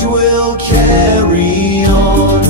courage will carry on.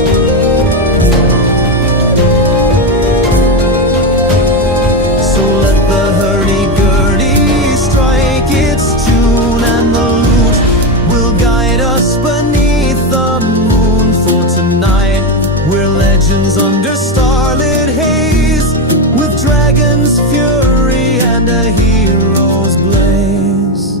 Under starlit haze, with dragon's fury and a hero's blaze.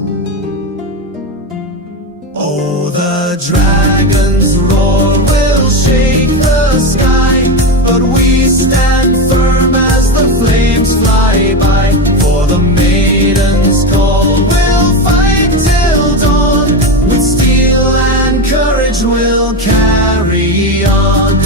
Oh, the dragon's roar will shake the sky, but we stand firm as the flames fly by. For the maiden's call, we'll fight till dawn, with steel and courage we'll carry on.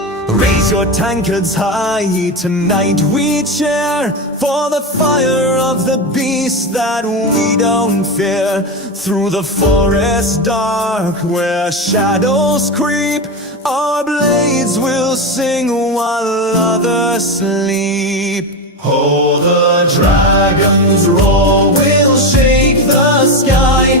Raise your tankards high, tonight we cheer for the fire of the beast that we don't fear. Through the forest dark where shadows creep, our blades will sing while others sleep. Oh, the dragon's roar will shake the sky,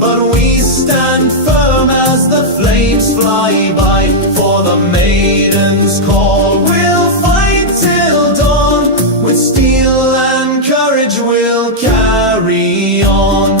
but we stand firm as the flames fly by. For the maiden's call, we'll fight till dawn, with steel and courage we'll carry on.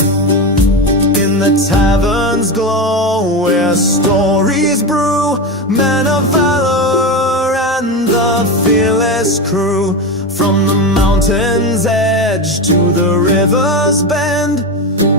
In the tavern's glow where stories brew, men of valor and the fearless crew. From the mountain's edge to the river's bend,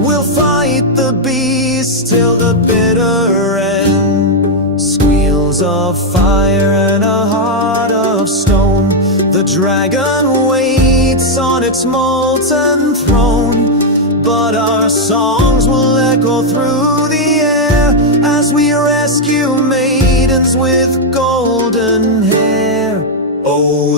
we'll fight the beast till the bitter end. Squeals of fire and a heart of stone, the dragon waits on its molten throne. But our songs will echo through the air as we rescue maidens with golden hair. Oh,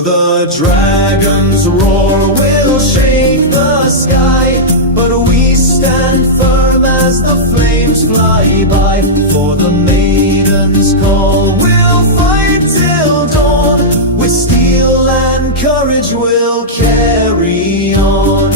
the dragon's roar will shake the sky, but we stand firm as the flames fly by. For the maiden's call, we'll fight till dawn, with steel and courage we'll carry on.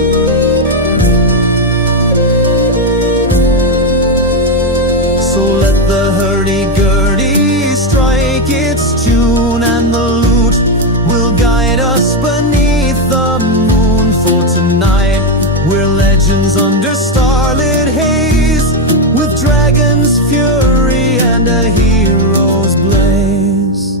Under starlit haze, with dragon's fury and a hero's blaze.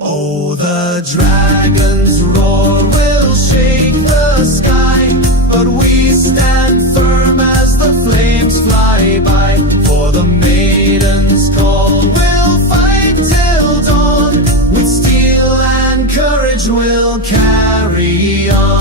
Oh, the dragon's roar will shake the sky, but we stand firm as the flames fly by. For the maiden's call, we'll fight till dawn, with steel and courage we'll carry on.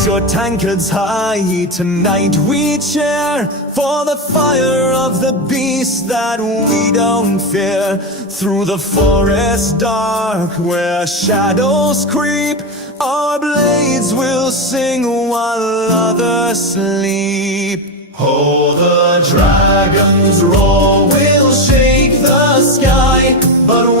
Your tankards high, tonight we cheer for the fire of the beast that we don't fear. Through the forest dark where shadows creep, our blades will sing while others sleep. Oh, the dragon's roar will shake the sky, but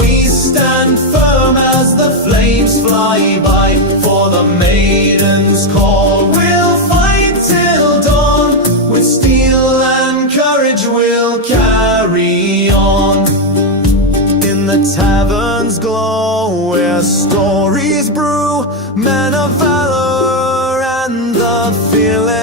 we stand firm as the flames fly by. For the maiden's call, we'll fight till dawn, with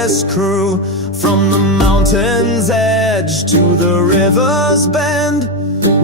glorious crew. From the mountain's edge to the river's bend,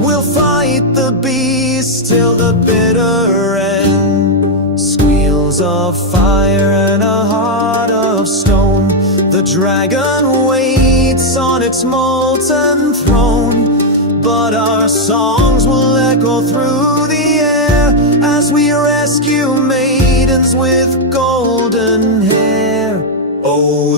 we'll fight the beast till the bitter end. Squeals of fire and a heart of stone, the dragon waits on its molten throne. But our songs will echo through the air as we rescue maidens with golden hair. Oh,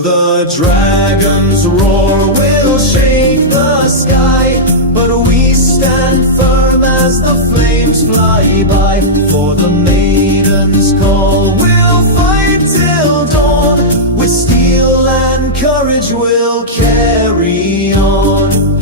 the dragon's roar will shake the sky, but we stand firm as the flames fly by. For the maiden's call, we'll fight till dawn. With steel and courage we'll carry on.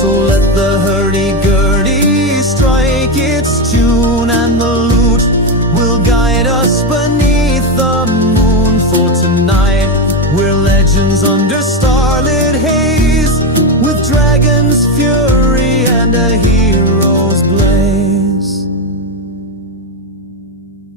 So let the hurdy-gurdy strike its tune, and the lute will guide us beneath the moon. For tonight we're legends under starlit haze, with dragon's fury and a hero's blaze.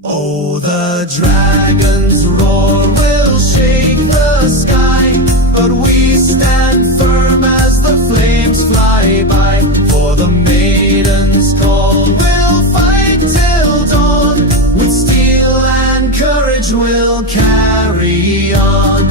Oh, the dragon's roar will shake the sky, but we stand firm as the flames fly by. For the maiden's call, we'll fight till dawn. With steel and courage we'll carry on.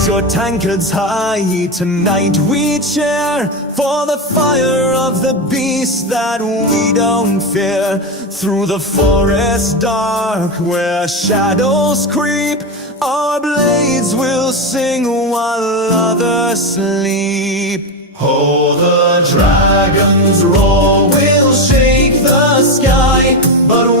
Raise your tankards high, tonight we cheer for the fire of the beast that we don't fear. Through the forest dark where shadows creep, our blades will sing while others sleep. Oh, the dragon's roar will shake the sky, but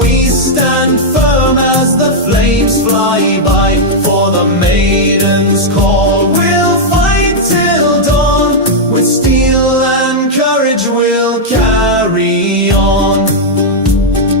we stand firm as the flames fly by. For the maiden's call, we'll fight till dawn. With steel and courage we'll carry on.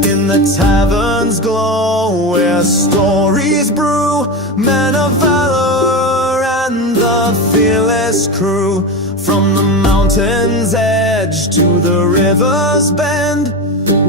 In the tavern's glow where stories brew, men of valor and the fearless crew. From the mountain's edge to the river's bend,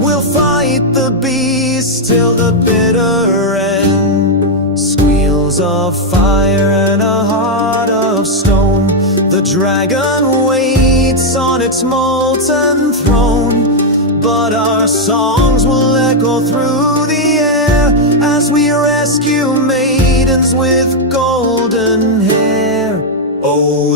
we'll fight the beast till the bitter end. Squeals of fire and a heart of stone, the dragon waits on its molten throne. But our songs will echo through the air as we rescue maidens with golden hair. Oh,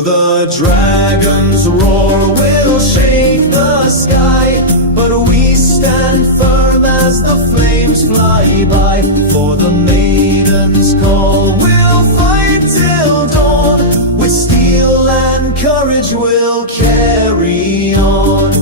the dragon's roar will shake the sky, but we stand firm as the flames fly by. For the maiden's call, we'll fight till dawn. With steel and courage we'll carry on.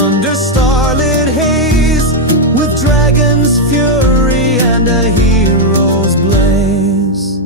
Under starlit haze, with dragon's fury and a hero's blaze.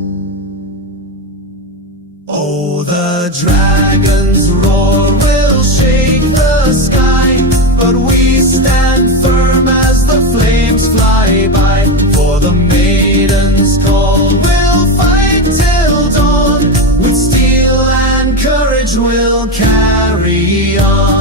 Oh, the dragon's roar will shake the sky, but we stand firm as the flames fly by. For the maiden's call, we'll fight till dawn. With steel and courage we'll carry on.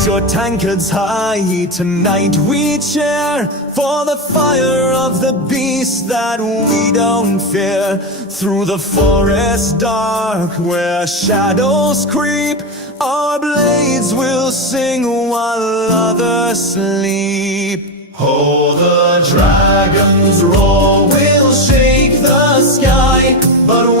Your tankards high, tonight we cheer for the fire of the beast that we don't fear. Through the forest dark where shadows creep, our blades will sing while others sleep. Oh, the dragon's roar will shake the sky, but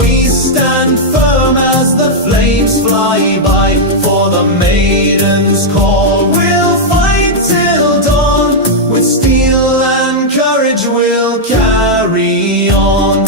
we stand firm as the flames fly by. For the maiden's call, we'll fight till dawn. With steel and courage we'll carry on.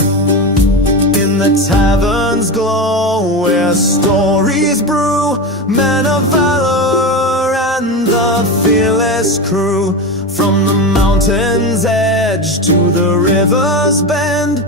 In the tavern's glow where stories brew, men of valor and the fearless crew. From the mountain's edge to the river's bend,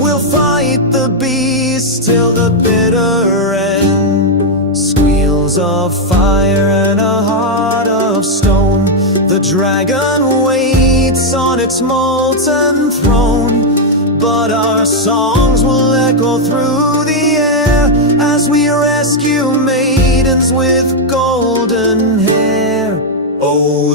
we'll fight the beast till the bitter end. Squeals of fire and a heart of stone, the dragon waits on its molten throne. But our songs will echo through the air as we rescue maidens with golden hair. Oh,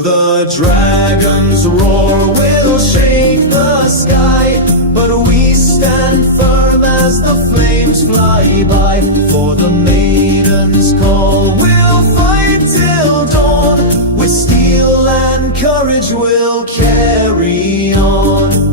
the dragon's roar will shake the sky, but we stand firm as the flames fly by. For the maiden's call, we'll fight till dawn. With steel and courage we'll carry on.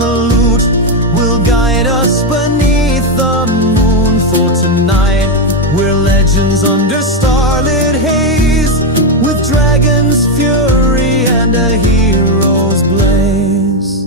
and the lute will guide us beneath the moon. For tonight we're legends under starlit haze, with dragon's fury and a hero's blaze.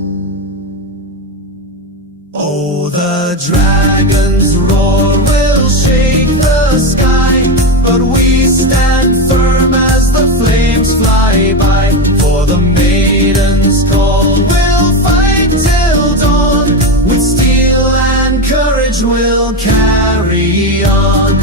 Oh, the dragon's roar will shake the sky, but we stand firm as the flames fly by. For the maiden's call we'll fight till dawn, with steel and courage we'll carry on.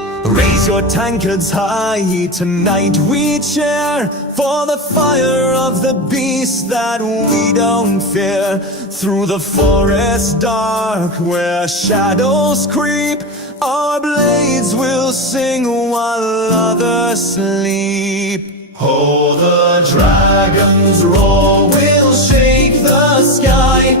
Raise your tankards high, tonight we cheer for the fire of the beast that we don't fear. Through the forest dark where shadows creep, our blades will sing while others sleep. Oh, the dragon's roar will shake the sky,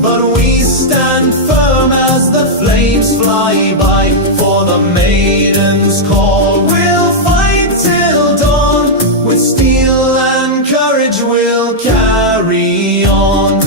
but we stand firm as the flames fly by. For the maiden's call we'll fight till dawn, with steel and courage we'll carry on.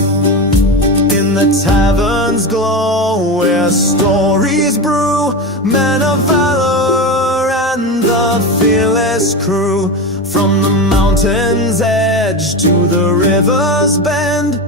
In the tavern's glow where stories brew, men of valor and the fearless crew. From the mountain's edge to the river's bend,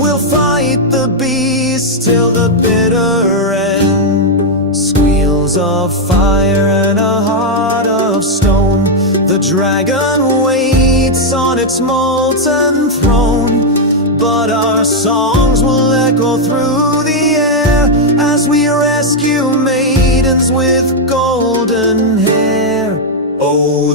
we'll fight the beast till the bitter end. Squeals of fire and a heart of stone, the dragon waits on its molten throne. But our songs will echo through the air as we rescue maidens with golden hair. Oh,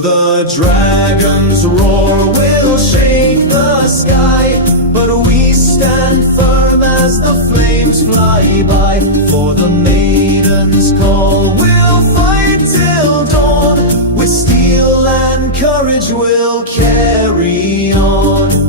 the dragon's roar will shake the sky, but we stand firm as the flames fly by. For the maiden's call we'll fight till dawn, with steel and courage we'll carry on.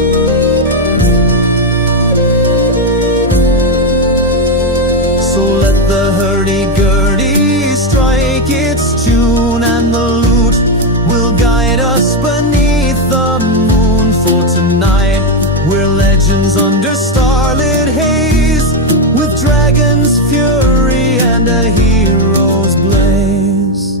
Under starlit haze, with dragon's fury and a hero's blaze.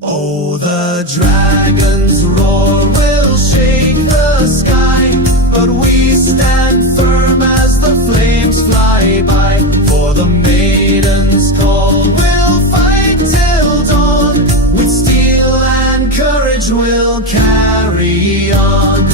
Oh, the dragon's roar will shake the sky, but we stand firm as the flames fly by. For the maiden's call we'll fight till dawn, with steel and courage we'll carry on.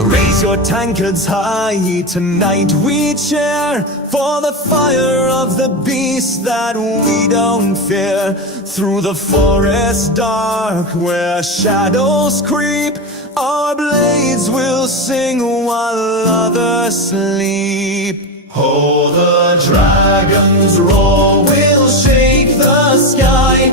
Raise your tankards high, tonight we cheer for the fire of the beast that we don't fear. Through the forest dark where shadows creep, our blades will sing while others sleep. Oh, the dragon's roar will shake the sky,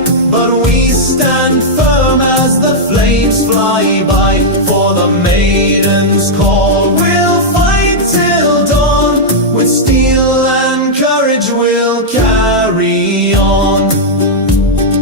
but we stand firm as the flames fly by. For the maiden's call we'll fight till dawn, with steel and courage we'll carry on.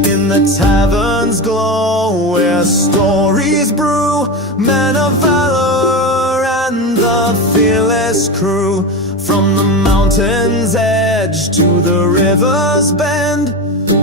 In the tavern's glow where stories brew, men of valor and the fearless crew. From the mountain's edge to the river's bend,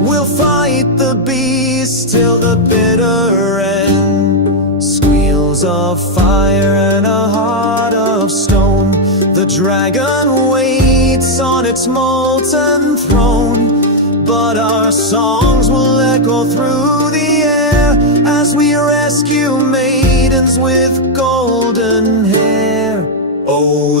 we'll fight the beast till the bitter end. Squeals of fire and a heart of stone, the dragon waits on its molten throne. But our songs will echo echo through the air as we rescue maidens with golden hair. Oh,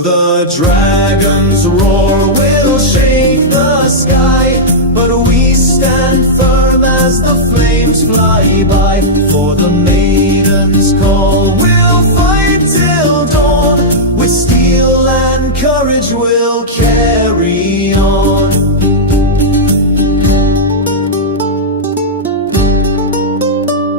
the dragon's roar will shake the sky, but we stand firm as the flames fly by. For the maiden's call, we'll fight till dawn. With steel and courage we'll carry on.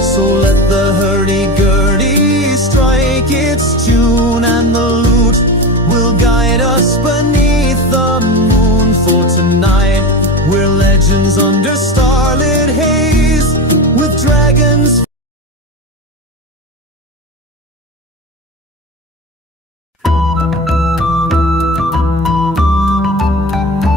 So let the hurdy-gurdy strike its tune, and the lute will guide us beneath the moon. For tonight we're legends under starlit haze, with dragons.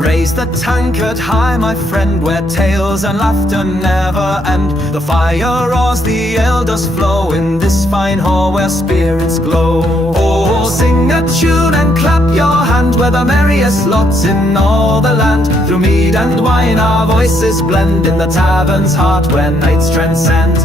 Raise the tankard high, my friend, where tales and laughter never end. The fire roars, the ale does flow in this fine hall where spirits glow. Oh, sing a tune and clap your hand, we're the merriest lots in all the land. Through mead and wine our voices blend in the tavern's heart where nights transcend.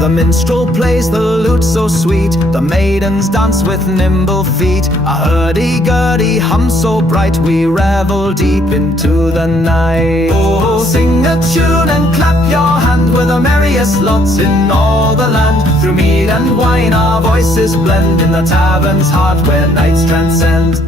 The minstrel plays the lute so sweet, the maidens dance with nimble feet. A hurdy-gurdy hum so bright, we revel deep into the night. Oh, sing a tune and clap your hand, we're the merriest lots in all the land. Through mead and wine our voices blend in the tavern's heart where nights transcend.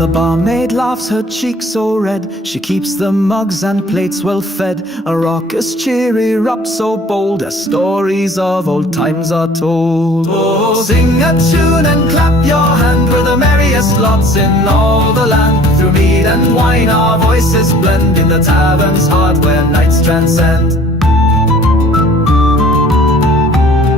The barmaid laughs, her cheeks so red, she keeps the mugs and plates well fed. A raucous cheery rap so bold, as stories of old times are told. Oh, sing a tune and clap your hand, we're the merriest lots in all the land. Through mead and wine our voices blend in the tavern's heart where nights transcend.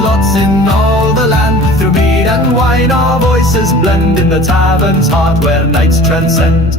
Lots in all the land. Through mead and wine our voices blend in the tavern's heart where nights transcend.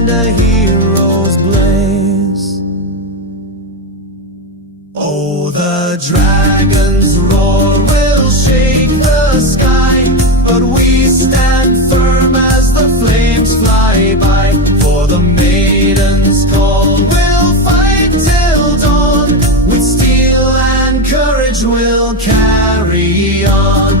the dragon's roar will shake the sky, but we stand firm as the flames fly by. For the maiden's call we'll fight till dawn, with steel and courage we'll carry on.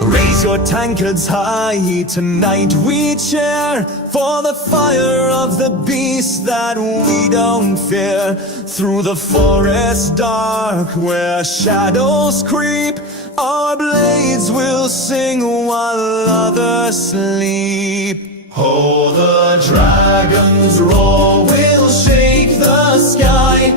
Raise your tankards high, tonight we cheer for the fire of the beast that we don't fear. Through the forest dark where shadows creep, our blades will sing while others sleep. Oh, the dragon's roar will shake the sky,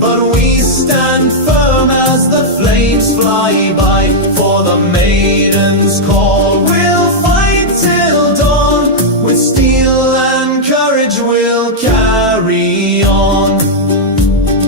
but we stand firm as the flames fly by. For the maiden's call we'll fight till dawn, with steel and courage we'll carry on.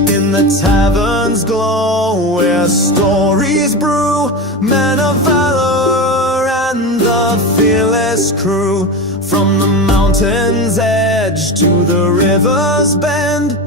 In the tavern's glow where stories brew, men of valor and the fearless crew. From the mountain's edge to the river's bend,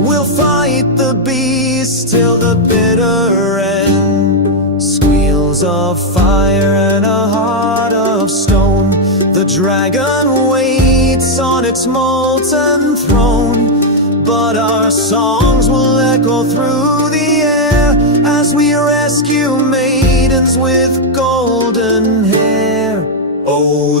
we'll fight the beast till the bitter end. Squeals of fire and a heart of stone, the dragon waits on its molten throne. But our songs will echo through the air as we rescue maidens with golden hair. Oh,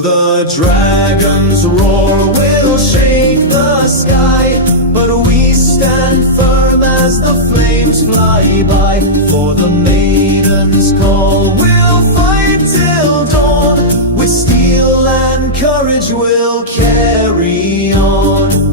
the dragon's roar will shake the sky, but we stand firm as the flames fly by. For the maiden's call we'll fight till dawn, with steel and courage we'll carry on.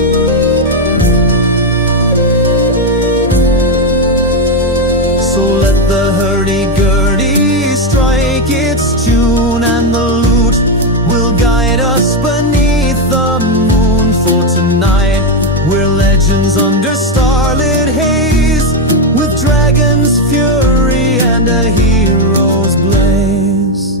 Under starlit haze, with dragon's fury and a hero's blaze.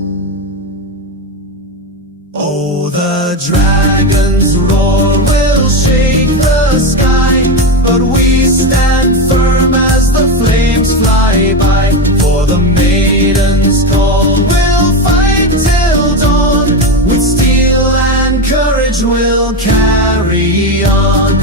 Oh, the dragon's roar will shake the sky, but we stand firm as the flames fly by. For the maiden's call we'll fight till dawn, with steel and courage we'll carry on.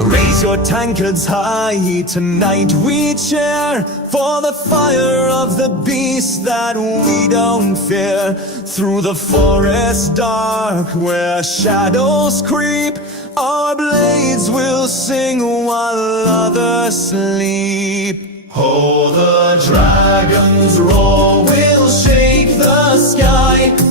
Raise your tankards high, tonight we cheer for the fire of the beast that we don't fear. Through the forest dark where shadows creep, our blades will sing while others sleep. Oh, the dragon's roar will shake the sky,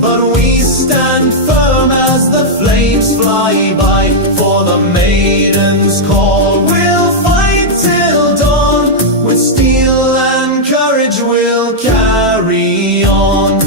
but we stand firm as the flames fly by. For the maiden's call we'll fight till dawn, with steel and courage we'll carry on.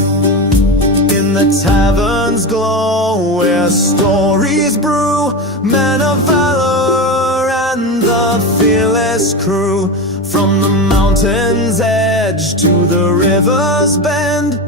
In the tavern's glow where stories brew, men of valor and the fearless crew. From the mountain's edge to the river's bend,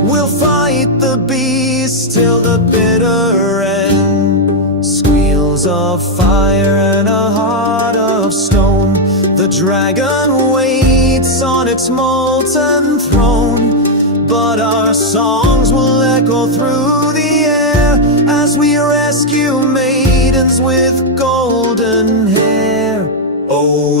we'll fight the beast till the bitter end. Squeals of fire and a heart of stone, the dragon waits on its molten throne. But our songs will echo through the air as we rescue maidens with golden hair. Oh,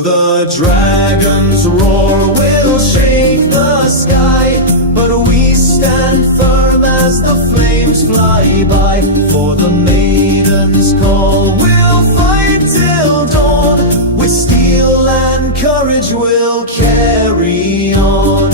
the dragon's roar will shake the sky, but we stand firm as the flames flames fly by. For the maiden's call, we'll fight till dawn. With steel and courage we'll carry on.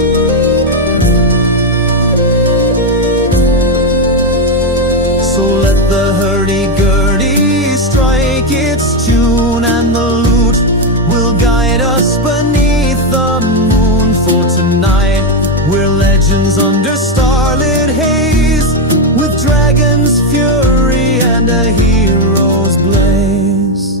So let the hurdy-gurdy strike its tune, and the lute will guide us beneath the moon. For tonight we're legends under starlit haze, with dragon's fury and a hero's blaze.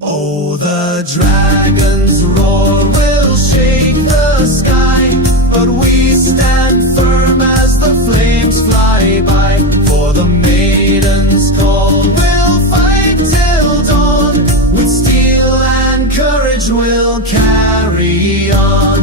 Oh, the dragon's roar will shake the sky, but we stand firm as the flames fly by. For the maiden's call, we'll fight till dawn. With steel and courage we'll carry on.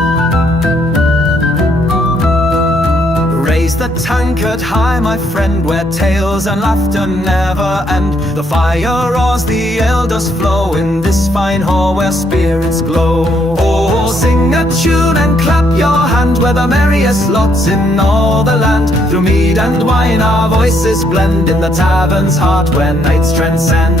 The tankard high, my friend, where tales and laughter never end. The fire roars, the ale does flow in this fine hall where spirits glow. Oh, sing a tune and clap your hand, we're the merriest lots in all the land. Through mead and wine our voices blend, in the tavern's heart where nights transcend.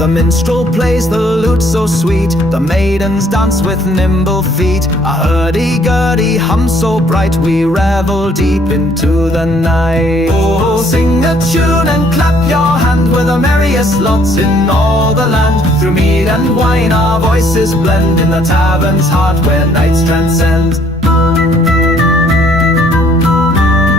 The minstrel plays the lute so sweet, the maidens dance with nimble feet. A hurdy-gurdy hum so bright, we revel deep into the night. Oh, sing a tune and clap your hand, we're the merriest lots in all the land. Through mead and wine our voices blend, in the tavern's heart where nights transcend.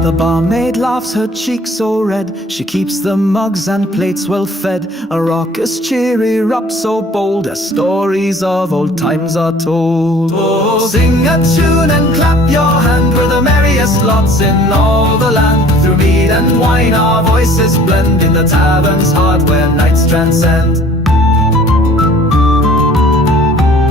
The barmaid laughs, her cheeks so red, she keeps the mugs and plates well fed. A raucous cheery rap so bold, as stories of old times are told. Oh, sing a tune and clap your hand, we're the merriest lots in all the land. Through mead and wine our voices blend, in the tavern's heart where nights transcend.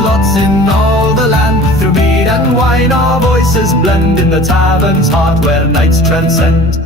Lots in all the land. Through mead and wine our voices blend, in the tavern's heart where nights transcend.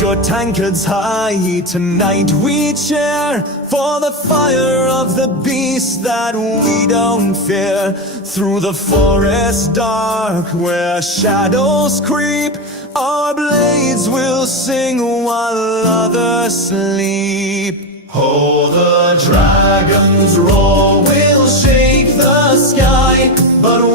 Raise your tankards high, tonight we cheer for the fire of the beast that we don't fear. Through the forest dark where shadows creep, our blades will sing while others sleep. Oh, the dragon's roar will shake the sky, but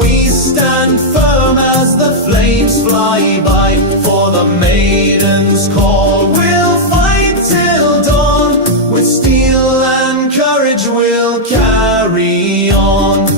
we stand firm as the flames fly by. For the maiden's call, we'll fight till dawn. With steel and courage we'll carry on.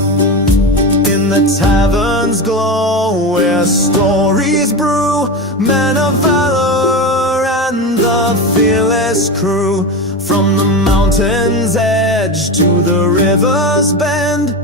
In the tavern's glow where stories brew, men of valor and the fearless crew. From the mountain's edge to the river's bend,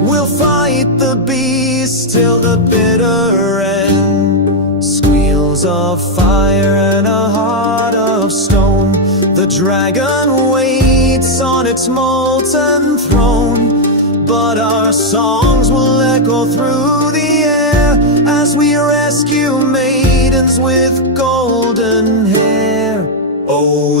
we'll fight the beast till the bitter end. Squeals of fire and a heart of stone, the dragon waits on its molten throne. But our songs will echo through the air as we rescue maidens with golden hair. Oh,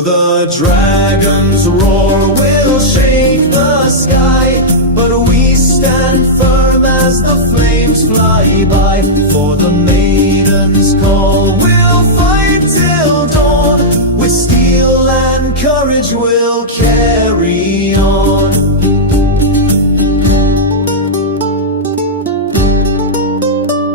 the dragon's roar will shake the sky, but we stand firm as the flames fly by. For the maiden's call, we'll fight till dawn. With steel and courage we'll carry on.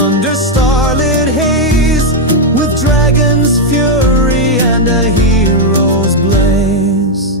Under starlit haze, with dragon's fury and a hero's blaze.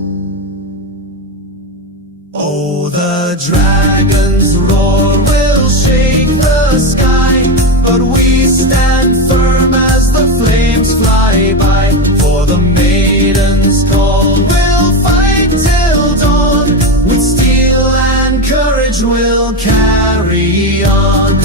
Oh, the dragon's roar will shake the sky, but we stand firm as the flames fly by. For the maiden's call, we'll fight till dawn. With steel and courage we'll carry on.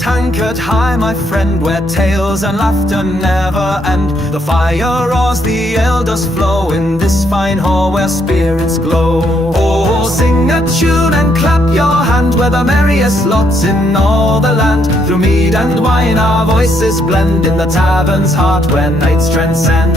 Tankard high, my friend, where tales and laughter never end. The fire roars, the elders flow in this fine hall where spirits glow. Oh, sing a tune and clap your hand, we're the merriest lots in all the land. Through mead and wine our voices blend in the tavern's heart where nights transcend.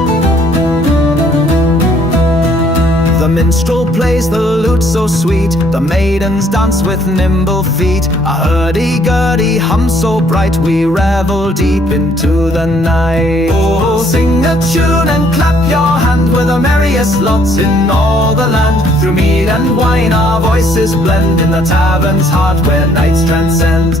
The minstrel plays the lute so sweet, the maidens dance with nimble feet. A hurdy-gurdy hum so bright, we revel deep into the night. Oh, sing a tune and clap your hand, we're the merriest lots in all the land. Through mead and wine our voices blend in the tavern's heart where nights transcend.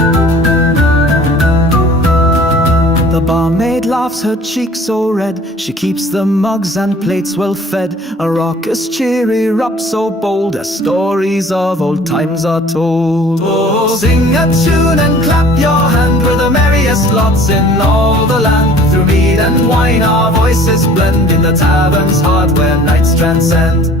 The barmaid laughs has her cheeks so red? She keeps the mugs and plates well fed. A raucous, cheery rap so bold as stories of old times are told. Oh, sing a tune and clap your hand. We're the merriest lots in all the land. Through mead and wine our voices blend in the tavern's heart where nights transcend.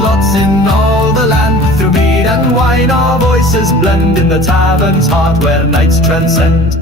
Lots in all the land. Through mead and wine our voices blend in the tavern's heart where nights transcend.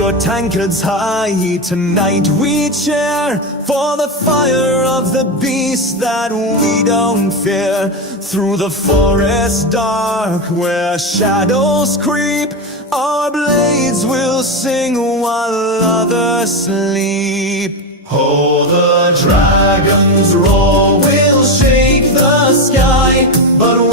your tankards high. Tonight we cheer for the fire of the beast that we don't fear. Through the forest dark where shadows creep, our blades will sing while others sleep. Oh, the dragon's roar will shake the sky, but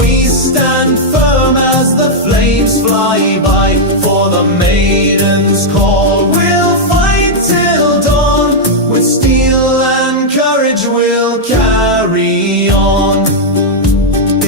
we stand firm as the flames fly by. For the maiden's call, we'll fight till dawn. With steel and courage we'll carry on.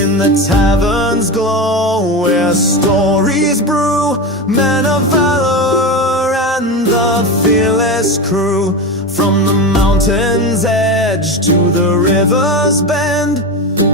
In the tavern's glow where stories brew, men of valor and the fearless crew. From the mountain's edge to the river's bend,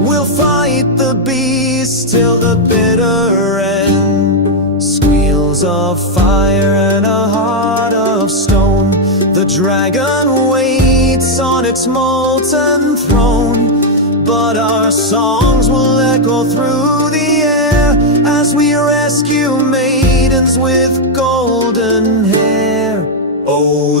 we'll fight the beast till the bitter end. Squeals of fire and a heart of stone, the dragon waits on its molten throne. But our songs will echo through the air as we rescue maidens with golden hair. Oh,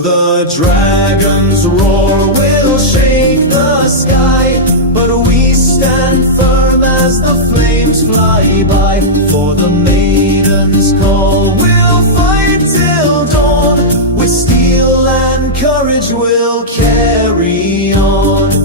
the dragon's roar will shake the sky, but we stand firm as the flames fly by. For the maiden's call, we'll fight till dawn. With steel and courage we'll carry on.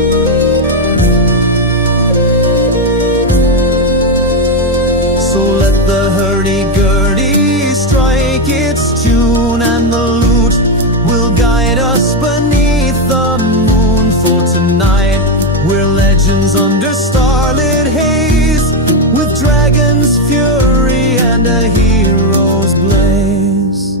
So let the hurdy-gurdy strike its tune, and the lute will guide us beneath the moon. For tonight we're legends under starlit haze, with dragon's fury and a hero's blaze.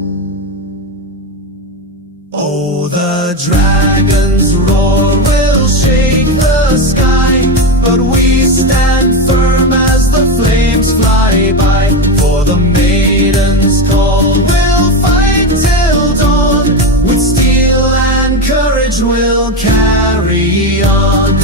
Oh, the dragon's roar will shake the sky, but we stand firm as the flames fly by. For the maiden's call, we'll fight till dawn. With steel and courage we'll carry on.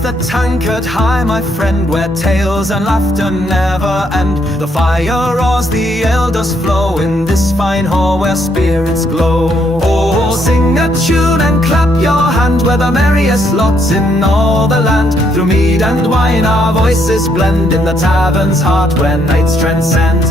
The tankard high, my friend, where tales and laughter never end. The fire roars, the ale does flow in this fine hall where spirits glow. Oh, sing a tune and clap your hand, we're the merriest lots in all the land. Through mead and wine our voices blend in the tavern's heart where nights transcend.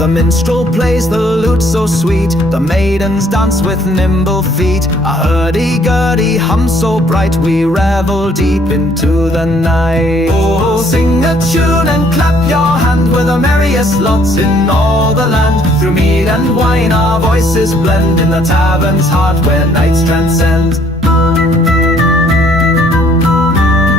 The minstrel plays the lute so sweet, the maidens dance with nimble feet. A hurdy-gurdy hum so bright, we revel deep into the night. Oh, sing a tune and clap your hand, we're the merriest lots in all the land. Through mead and wine our voices blend in the tavern's heart where nights transcend.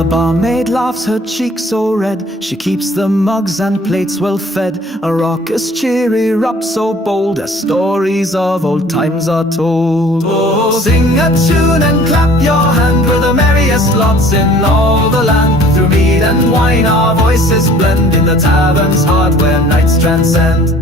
The barmaid laughs, her cheeks so red. She keeps the mugs and plates well fed. A raucous cheery rap so bold, as stories of old times are told. Oh, sing a tune and clap your hand, we're the merriest lots in all the land. Through mead and wine our voices blend in the tavern's heart where nights transcend.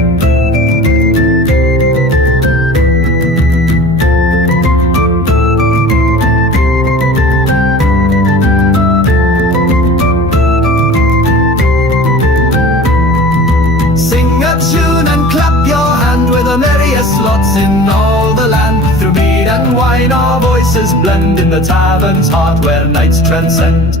Lots in all the land. Through mead and wine our voices blend in the tavern's heart where nights transcend.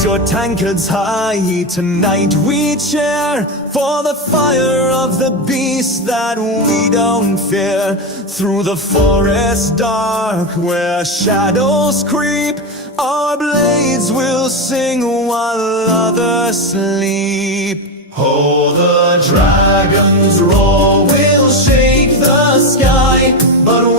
Raise your tankards high, tonight we cheer for the fire of the beast that we don't fear. Through the forest dark where shadows creep, our blades will sing while others sleep. Oh, the dragon's roar will shake the sky, but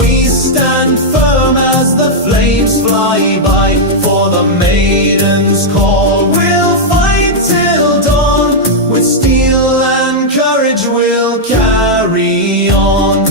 we stand firm as the flames fly by. For the maiden's call, we'll fight till dawn. With steel and courage we'll carry on.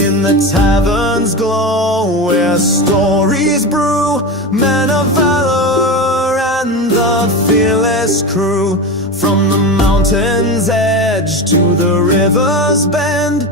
In the tavern's glow where stories brew, men of valor and the fearless crew. From the mountain's edge to the river's bend,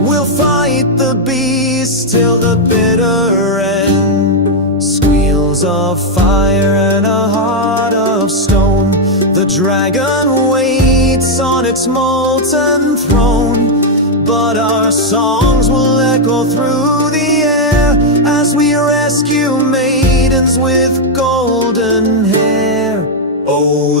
we'll fight the beast till the bitter end. Squeals of fire and a heart of stone, the dragon waits on its molten throne. But our songs will echo through the air as we rescue maidens with golden hair. Oh,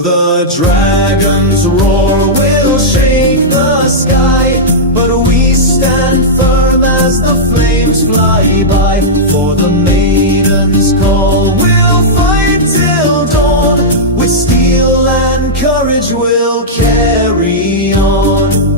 the dragon's roar will shake the sky, but we stand firm as the flames fly by. For the maiden's call, we'll fight till dawn. With steel and courage we'll carry on.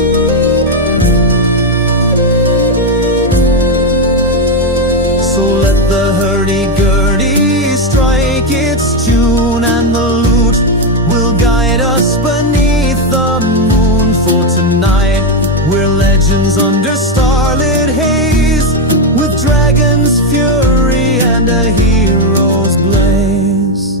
Under starlit haze, with dragon's fury and a hero's blaze.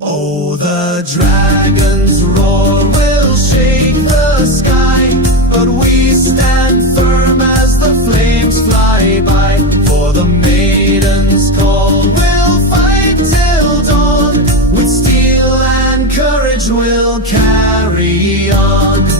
Oh, the dragon's roar will shake the sky, but we stand firm as the flames fly by. For the maiden's call, we'll fight till dawn. With steel and courage we'll carry on.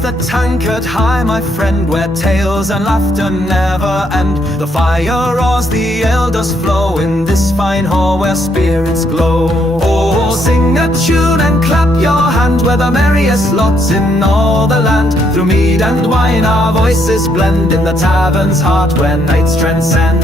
The tankard high, my friend, where tales and laughter never end. The fire roars, the ale does flow in this fine hall where spirits glow. Oh, sing a tune and clap your hand, we're the merriest lots in all the land. Through mead and wine our voices blend in the tavern's heart where nights transcend.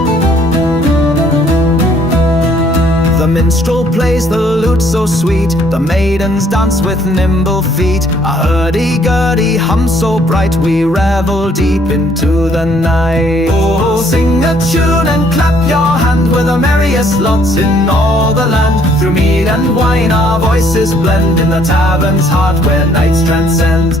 The minstrel plays the lute so sweet, the maidens dance with nimble feet. A hurdy-gurdy hum so bright, we revel deep into the night. Oh, sing a tune and clap your hand, we're the merriest lots in all the land. Through mead and wine our voices blend in the tavern's heart where nights transcend.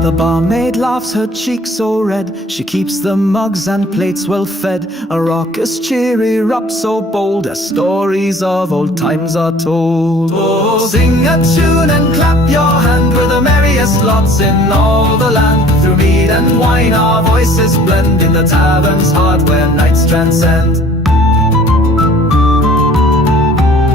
The barmaid laughs, her cheeks so red. She keeps the mugs and plates well fed. A raucous cheery rap so bold, as stories of old times are told. Oh, sing a tune and clap your hand, we're the merriest lots in all the land. Through mead and wine our voices blend in the tavern's heart where nights transcend.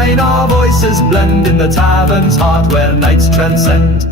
shine, our voices blend in the tavern's heart where nights transcend.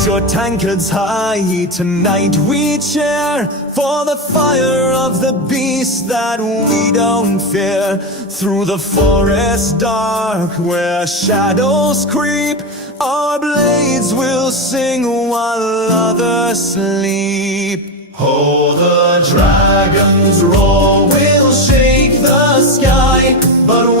Raise your tankards high, tonight we cheer for the fire of the beast that we don't fear. Through the forest dark where shadows creep, our blades will sing while others sleep. Oh, the dragon's roar will shake the sky, but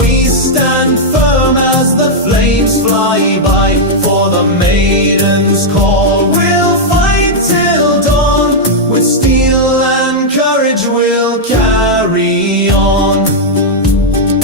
we stand firm as the flames fly by. For the maiden's call, we'll fight till dawn. With steel and courage we'll carry on.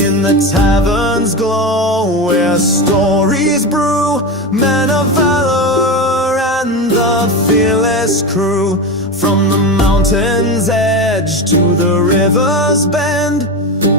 In the tavern's glow where stories brew, men of valor and the fearless crew. From the mountain's edge to the river's bend,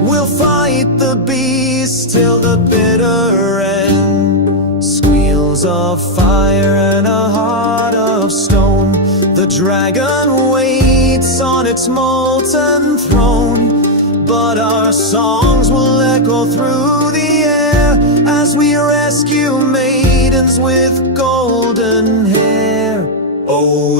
we'll fight the beast till the bitter end. Squeals of fire and a heart of stone, the dragon waits on its molten throne. But our songs will echo through the air as we rescue maidens with golden hair. Oh,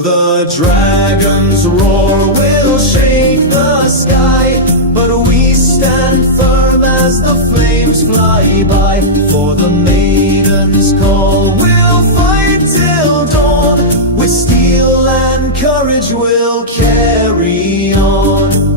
the dragon's roar will shake the sky, but we stand firm as the flames fly by. For the maiden's call, we'll fight till dawn. With steel and courage we'll carry on.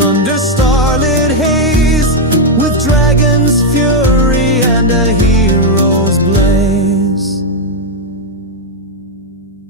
Under starlit haze, with dragon's fury and a hero's blaze.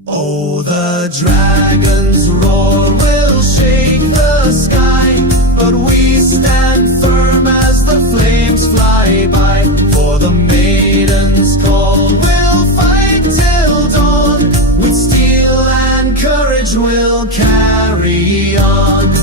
Oh, the dragon's roar will shake the sky, but we stand firm as the flames fly by. For the maiden's call, we'll fight till dawn. With steel and courage we'll carry on.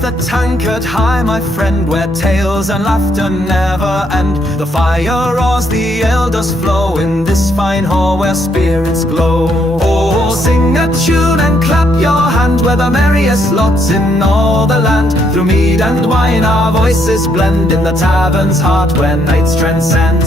The tankard high, my friend, where tales and laughter never end. The fire roars, the ale does flow in this fine hall where spirits glow. Oh, sing a tune and clap your hand, we're the merriest lots in all the land. Through mead and wine our voices blend in the tavern's heart where nights transcend.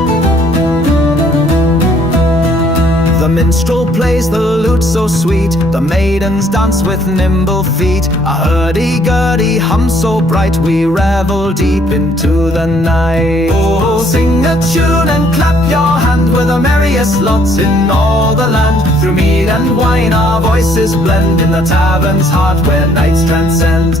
The minstrel plays the lute so sweet, the maidens dance with nimble feet. A hurdy-gurdy hum so bright, we revel deep into the night. Oh, sing a tune and clap your hand, we're the merriest lots in all the land. Through mead and wine our voices blend in the tavern's heart where nights transcend.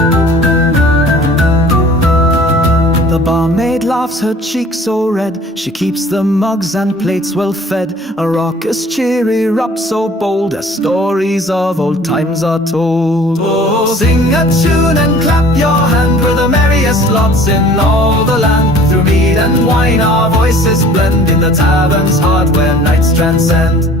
The barmaid laughs, her cheeks so red, she keeps the mugs and plates well fed. A raucous cheery rap so bold, as stories of old times are told. Oh, sing a tune and clap your hand, we're the merriest lots in all the land. Through mead and wine our voices blend in the tavern's heart where nights transcend.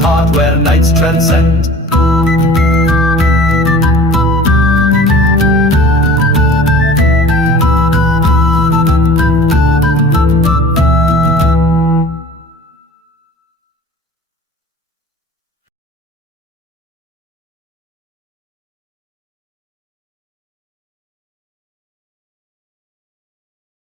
man's heart where nights transcend.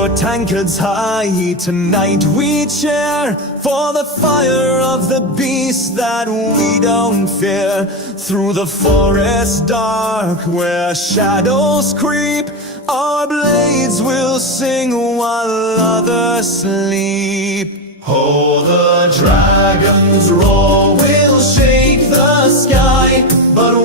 your tankards high. Tonight we cheer for the fire of the beast that we don't fear. Through the forest dark where shadows creep, our blades will sing while others sleep. Oh, the dragon's roar will shake the sky, but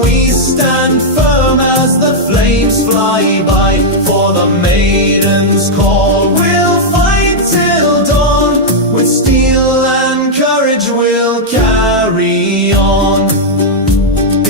we stand firm as the flames fly by. For the maiden's call, we'll fight till dawn. With steel and courage we'll carry on.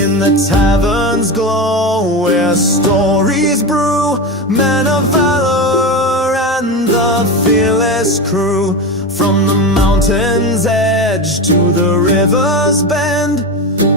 In the tavern's glow where stories brew, men of valor and the fearless crew. From the mountain's edge to the river's bend,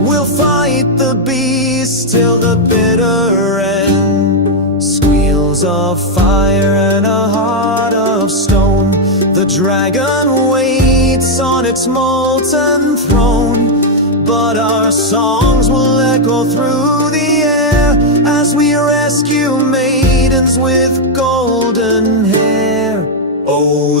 we'll fight the beast till the bitter end. Squeals of fire and a heart of stone, the dragon waits on its molten throne. But our songs will echo through the air as we rescue maidens with golden hair. Oh,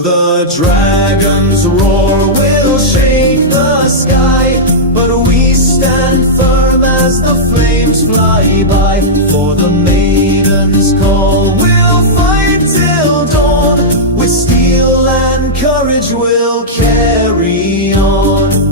the dragon's roar will shake the sky, but we stand firm as the flames fly by. For the maiden's call, we'll fight till dawn. With steel and courage we'll carry on.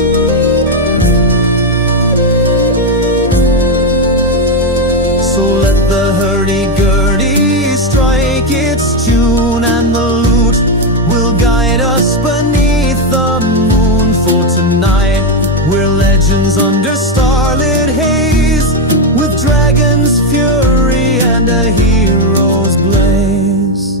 Under starlit haze, with dragon's fury and a hero's blaze.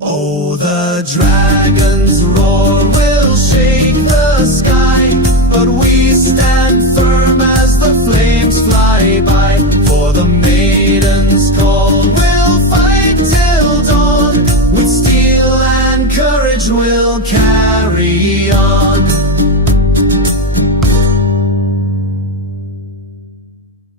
Oh, the dragon's roar will shake the sky, but we stand firm as the flames fly by. For the maiden's call, we'll fight till dawn. With steel and courage we'll carry on.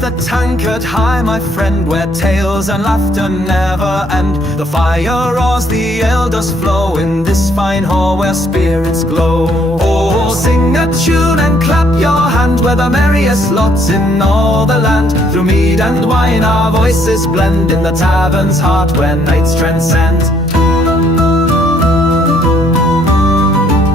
The tankard high, my friend, where tales and laughter never end. The fire roars, the ale does flow in this fine hall where spirits glow. Oh, sing a tune and clap your hand, we're the merriest lots in all the land. Through mead and wine our voices blend in the tavern's heart where nights transcend.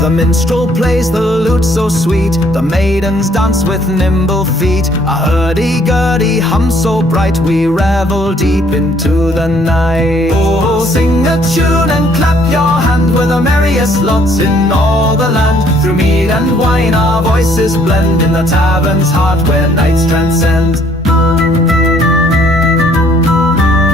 The minstrel plays the lute so sweet, the maidens dance with nimble feet. A hurdy-gurdy hum so bright, we revel deep into the night. Oh, sing a tune and clap your hand, we're the merriest lots in all the land. Through mead and wine our voices blend in the tavern's heart where nights transcend.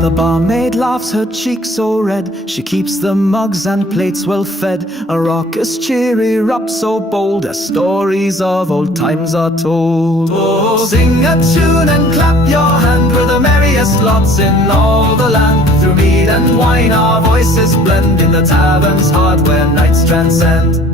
The barmaid laughs, her cheeks so red, she keeps the mugs and plates well fed. A raucous cheery rap so bold, as stories of old times are told. Oh, sing a tune and clap your hand, we're the merriest lots in all the land. Through mead and wine our voices blend in the tavern's heart where nights transcend.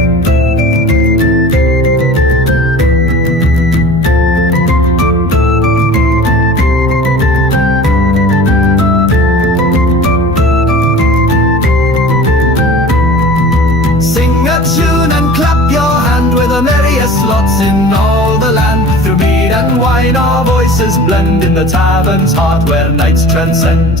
voices blend in the tavern's heart where nights transcend.